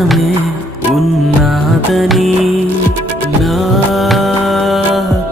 చిత్తమే ఉన్నాదని, నా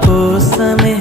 కోసమే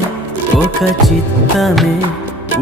ఒక చిత్తమే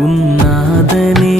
ఉన్నదని,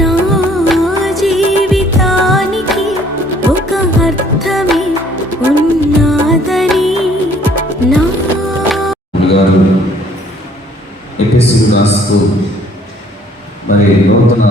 నా జీవితానికి ఒక అర్థమే ఉన్నదని, నా ఎపిసోడ్ రాస్తూ మరి నూతన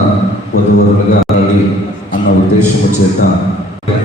వధువరులుగా అన్న ఉద్దేశము చేత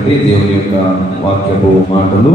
దేవుని యొక్క వాక్యపు మాటలు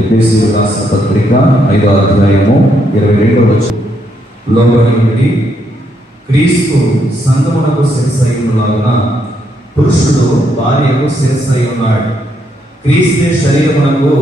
ఎపిసోడ్ రాసిన పత్రిక 5వ అధ్యాయము 22వ వచనంలో క్రీస్తు సంగమునకు శిరస్సైయులాగున పురుషుడు భార్యకు శిరస్సై ఉన్నాడు. క్రీస్తే శరీరమునకు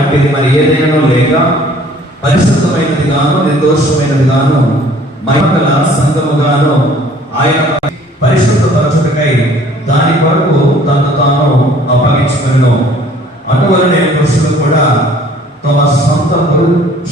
అట్టిది మరి ఏదైనా లేక పరిశుద్ధమైనది గాను నిర్దోషమైనది గాను మహిమగల సంఘముగాను ఆయన పరిశుద్ధపరచుటకై దాని కొరకు తను తాను అప్పగించుకొనెను. అటువలనే పురుషులు కూడా తమ సొంత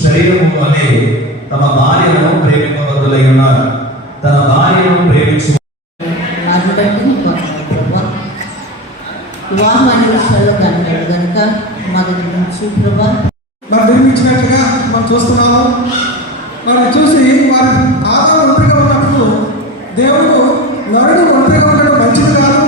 శరీరము వలె తమ భార్యను ప్రేమింపవద్దులై ఉన్నారు. తన భార్యను ప్రేమించు వివాహమైన విషయాల్లో కనిపెడు కనుక మొదటి నుంచి ప్రభా మరి నిర్మించినట్లుగా మనం చూస్తున్నాము. మనం చూసి వారి ఆదాయం ఒంటరిగా ఉన్నప్పుడు దేవుడు నరుడు ఒంటరిగా ఉండడం మంచిది కాదు,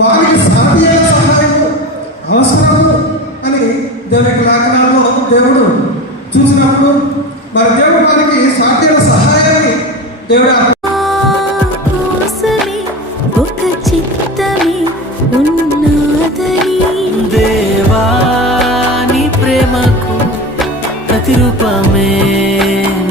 వారికి సాటి సహాయం అవసరము అని దేవుని యొక్క లేఖనాల్లో దేవుడు చూసినప్పుడు మరి దేవుడు వారికి సాటి సహాయాన్ని దేవుడు దేవాని ప్రేమకు ప్రతిరూపమే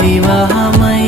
వివాహమై,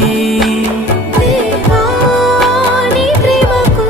దేవాని ప్రేమకు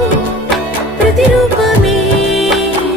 ప్రతిరూపమే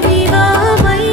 వివాహమై,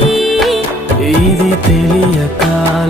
ఇది తెలియక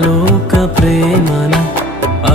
లోక ప్రేమను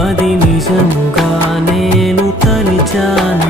అది నిజముగా నేను తలిచాను.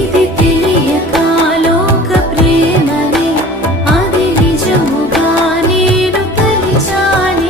ఇది తెలియక లోక ప్రేమనే అది నిజముగా నేను తలిచాను.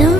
నా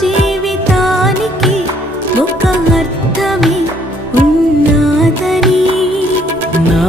జీవితానికి ఒక అర్థమే ఉన్నదని, నా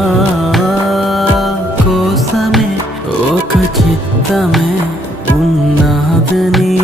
కోసమే ఒక చిత్తమే ఉన్నదని,